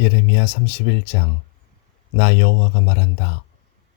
예레미야 31장. 나 여호와가 말한다.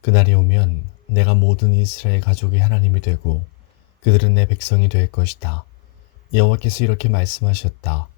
그날이 오면 내가 모든 이스라엘 가족의 하나님이 되고 그들은 내 백성이 될 것이다. 여호와께서 이렇게 말씀하셨다.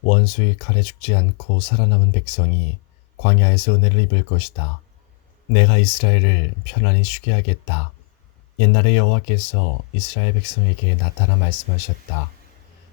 원수의 칼에 죽지 않고 살아남은 백성이 광야에서 은혜를 입을 것이다. 내가 이스라엘을 편안히 쉬게 하겠다. 옛날에 여호와께서 이스라엘 백성에게 나타나 말씀하셨다.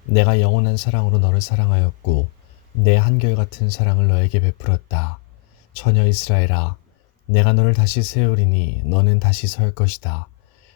내가 영원한 사랑으로 너를 사랑하였고 내 한결같은 사랑을 너에게 베풀었다. 처녀 이스라엘아, 내가 너를 다시 세우리니 너는 다시 설 것이다.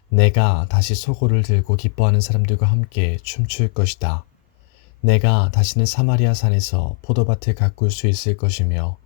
내가 다시 소고를 들고 기뻐하는 사람들과 함께 춤출 것이다. 내가 다시는 사마리아 산에서 포도밭을 가꿀 수 있을 것이며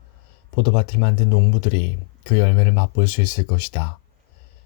포도밭을 만든 농부들이 그 열매를 맛볼 수 있을 것이다.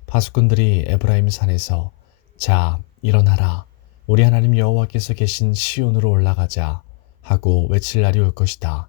파수꾼들이 에브라임 산에서 자, 일어나라. 우리 하나님 여호와께서 계신 시온으로 올라가자 하고 외칠 날이 올 것이다.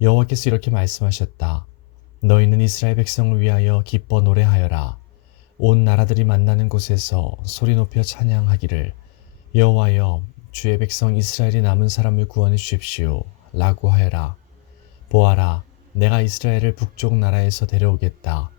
여호와께서 이렇게 말씀하셨다. 너희는 이스라엘 백성을 위하여 기뻐 노래하여라. 온 나라들이 만나는 곳에서 소리 높여 찬양하기를 여호와여 주의 백성 이스라엘이 남은 사람을 구원해 주십시오 라고 하여라. 보아라, 내가 이스라엘을 북쪽 나라에서 데려오겠다.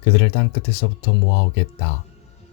그들을 땅끝에서부터 모아오겠다.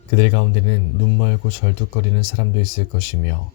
그들 가운데는 눈멀고 절뚝거리는 사람도 있을 것이며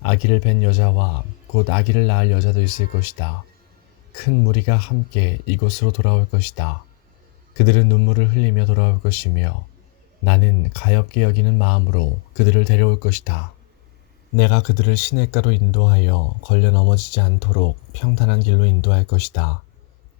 아기를 뵌 여자와 곧 아기를 낳을 여자도 있을 것이다. 큰 무리가 함께 이곳으로 돌아올 것이다. 그들은 눈물을 흘리며 돌아올 것이며 나는 가엾게 여기는 마음으로 그들을 데려올 것이다. 내가 그들을 시냇가로 인도하여 걸려 넘어지지 않도록 평탄한 길로 인도할 것이다.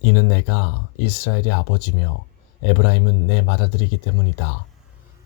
이는 내가 이스라엘의 아버지며 에브라임은 내 맏아들이기 때문이다.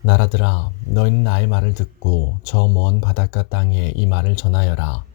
나라들아, 너희는 나의 말을 듣고 저 먼 바닷가 땅에 이 말을 전하여라.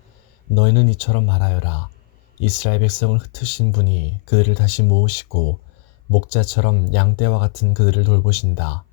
너희는 이처럼 말하여라. 이스라엘 백성을 흩으신 분이 그들을 다시 모으시고 목자처럼 양떼와 같은 그들을 돌보신다.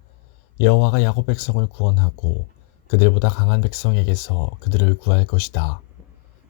여호와가 야곱 백성을 구원하고 그들보다 강한 백성에게서 그들을 구할 것이다.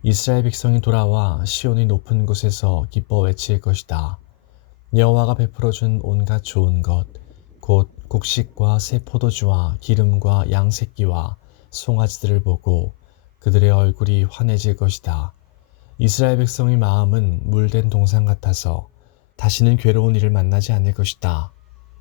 이스라엘 백성이 돌아와 시온의 높은 곳에서 기뻐 외칠 것이다. 여호와가 베풀어준 온갖 좋은 것, 곧 곡식과 새 포도주와 기름과 양 새끼와 송아지들을 보고 그들의 얼굴이 환해질 것이다. 이스라엘 백성의 마음은 물된 동산 같아서 다시는 괴로운 일을 만나지 않을 것이다.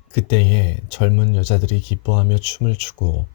그때에 젊은 여자들이 기뻐하며 춤을 추고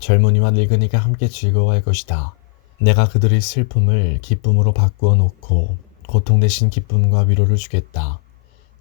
젊은이와 늙은이가 함께 즐거워할 것이다. 내가 그들의 슬픔을 기쁨으로 바꾸어 놓고 고통 대신 기쁨과 위로를 주겠다.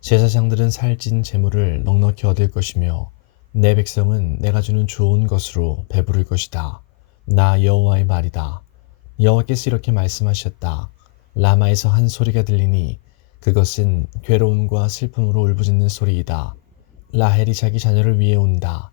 제사장들은 살찐 재물을 넉넉히 얻을 것이며 내 백성은 내가 주는 좋은 것으로 배부를 것이다. 나 여호와의 말이다. 여호와께서 이렇게 말씀하셨다. 라마에서 한 소리가 들리니 그것은 괴로움과 슬픔으로 울부짖는 소리이다. 라헬이 자기 자녀를 위해 운다.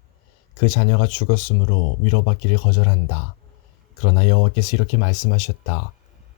그 자녀가 죽었으므로 위로받기를 거절한다. 그러나 여호와께서 이렇게 말씀하셨다.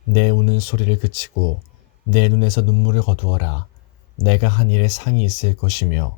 내 우는 소리를 그치고 내 눈에서 눈물을 거두어라. 내가 한 일에 상이 있을 것이며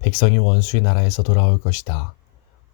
백성이 원수의 나라에서 돌아올 것이다.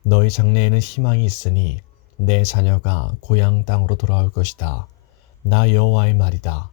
너희 장래에는 희망이 있으니 내 자녀가 고향 땅으로 돌아올 것이다. 나 여호와의 말이다.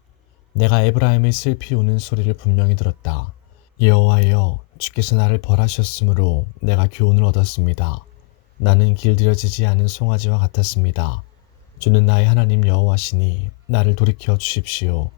내가 에브라임의 슬피 우는 소리를 분명히 들었다. 여호와여, 주께서 나를 벌하셨으므로 내가 교훈을 얻었습니다. 나는 길들여지지 않은 송아지와 같았습니다. 주는 나의 하나님 여호와시니 나를 돌이켜 주십시오.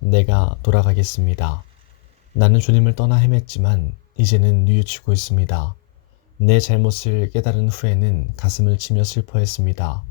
내가 돌아가겠습니다. 나는 주님을 떠나 헤맸지만 이제는 뉘우치고 있습니다. 내 잘못을 깨달은 후에는 가슴을 치며 슬퍼했습니다.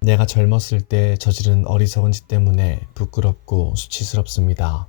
내가 젊었을 때 저지른 어리석은 짓 때문에 부끄럽고 수치스럽습니다.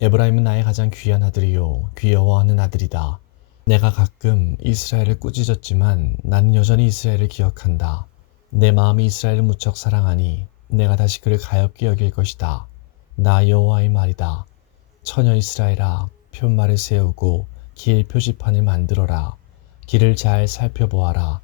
에브라임은 나의 가장 귀한 아들이요 귀여워하는 아들이다. 내가 가끔 이스라엘을 꾸짖었지만 나는 여전히 이스라엘을 기억한다. 내 마음이 이스라엘을 무척 사랑하니 내가 다시 그를 가엾게 여길 것이다. 나 여호와의 말이다. 처녀 이스라엘아, 편말을 세우고 길 표지판을 만들어라. 길을 잘 살펴보아라.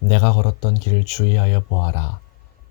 내가 걸었던 길을 주의하여 보아라.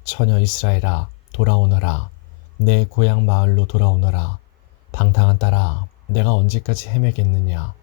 처녀 이스라엘아, 돌아오너라. 내 고향 마을로 돌아오너라. 방탕한 딸아, 내가 언제까지 헤매겠느냐.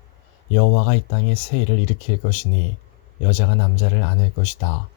여호와가 이 땅에 새 일을 일으킬 것이니 여자가 남자를 안을 것이다.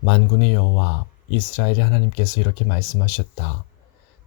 만군의 여호와 이스라엘의 하나님께서 이렇게 말씀하셨다.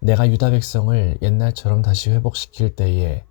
내가 유다 백성을 옛날처럼 다시 회복시킬 때에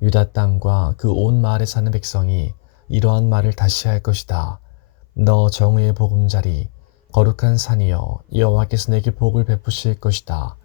유다 땅과 그 온 마을에 사는 백성이 이러한 말을 다시 할 것이다. 너 정의의 보금자리, 거룩한 산이여, 여호와께서 내게 복을 베푸실 것이다.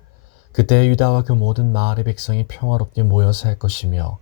그때 유다와 그 모든 마을의 백성이 평화롭게 모여 살 것이며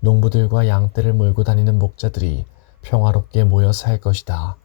농부들과 양떼를 몰고 다니는 목자들이 평화롭게 모여 살 것이다.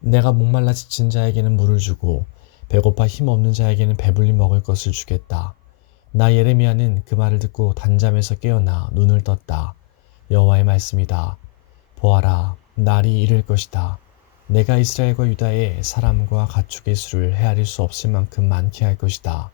내가 목말라 지친 자에게는 물을 주고 배고파 힘없는 자에게는 배불리 먹을 것을 주겠다. 나 예레미야는 그 말을 듣고 단잠에서 깨어나 눈을 떴다. 여호와의 말씀이다. 보아라, 날이 이를 것이다. 내가 이스라엘과 유다의 사람과 가축의 수를 헤아릴 수 없을 만큼 많게 할 것이다.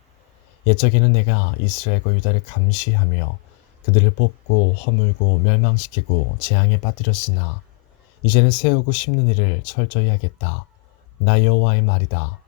옛적에는 내가 이스라엘과 유다를 감시하며 그들을 뽑고 허물고 멸망시키고 재앙에 빠뜨렸으나 이제는 세우고 심는 일을 철저히 하겠다. 나 여호와의 말이다.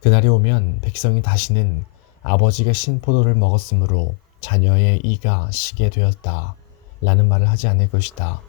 그날이 오면 백성이 다시는 아버지가 신포도를 먹었으므로 자녀의 이가 시게 되었다 라는 말을 하지 않을 것이다.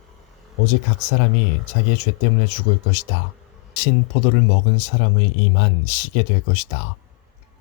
오직 각 사람이 자기의 죄 때문에 죽을 것이다. 신포도를 먹은 사람의 이만 시게 될 것이다.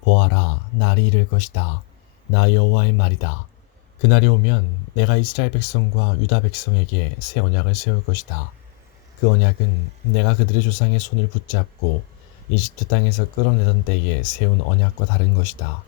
보아라, 날이 이를 것이다. 나 여호와의 말이다. 그날이 오면 내가 이스라엘 백성과 유다 백성에게 새 언약을 세울 것이다. 그 언약은 내가 그들의 조상의 손을 붙잡고 이집트 땅에서 끌어내던 때에 세운 언약과 다른 것이다.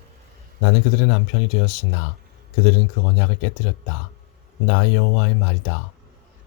나는 그들의 남편이 되었으나 그들은 그 언약을 깨뜨렸다. 나 여호와의 말이다.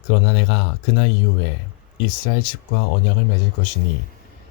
그러나 내가 그날 이후에 이스라엘 집과 언약을 맺을 것이니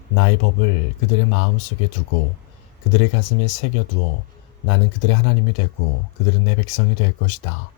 나의 법을 그들의 마음속에 두고 그들의 가슴에 새겨두어 나는 그들의 하나님이 되고 그들은 내 백성이 될 것이다.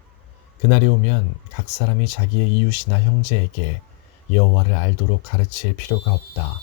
그날이 오면 각 사람이 자기의 이웃이나 형제에게 여호와를 알도록 가르칠 필요가 없다.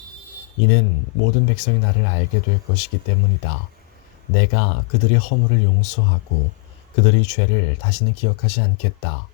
이는 모든 백성이 나를 알게 될 것이기 때문이다. 내가 그들의 허물을 용서하고 그들의 죄를 다시는 기억하지 않겠다.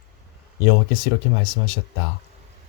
여호와께서 이렇게 말씀하셨다.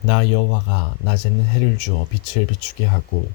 나 여호와가 낮에는 해를 주어 빛을 비추게 하고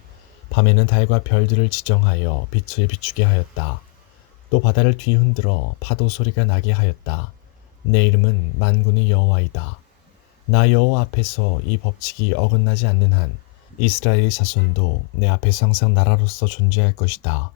밤에는 달과 별들을 지정하여 빛을 비추게 하였다. 또 바다를 뒤흔들어 파도 소리가 나게 하였다. 내 이름은 만군의 여호와이다. 나 여호와 앞에서 이 법칙이 어긋나지 않는 한 이스라엘의 자손도 내 앞에서 항상 나라로서 존재할 것이다.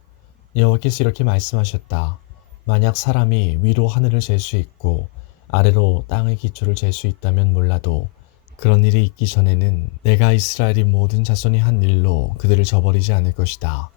여호와께서 이렇게 말씀하셨다. 만약 사람이 위로 하늘을 잴 수 있고 아래로 땅의 기초를 잴 수 있다면 몰라도 그런 일이 있기 전에는 내가 이스라엘의 모든 자손이 한 일로 그들을 저버리지 않을 것이다.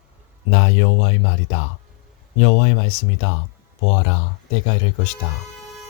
나 여호와의 말이다. 여호와의 말씀이다. 보아라, 때가 이를 것이다.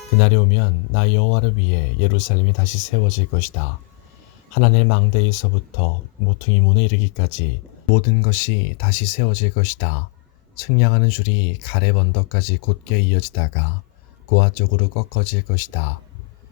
그날이 오면 나 여호와를 위해 예루살렘이 다시 세워질 것이다. 하나님의 망대에서부터 모퉁이 문에 이르기까지 모든 것이 다시 세워질 것이다. 측량하는 줄이 가렙 언덕까지 곧게 이어지다가 고아 쪽으로 꺾어질 것이다.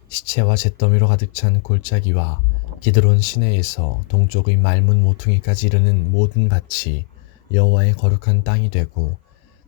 시체와 잿더미로 가득 찬 골짜기와 기드론 시내에서 동쪽의 맑은 모퉁이까지 이르는 모든 밭이 여호와의 거룩한 땅이 되고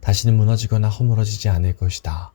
다시는 무너지거나 허물어지지 않을 것이다.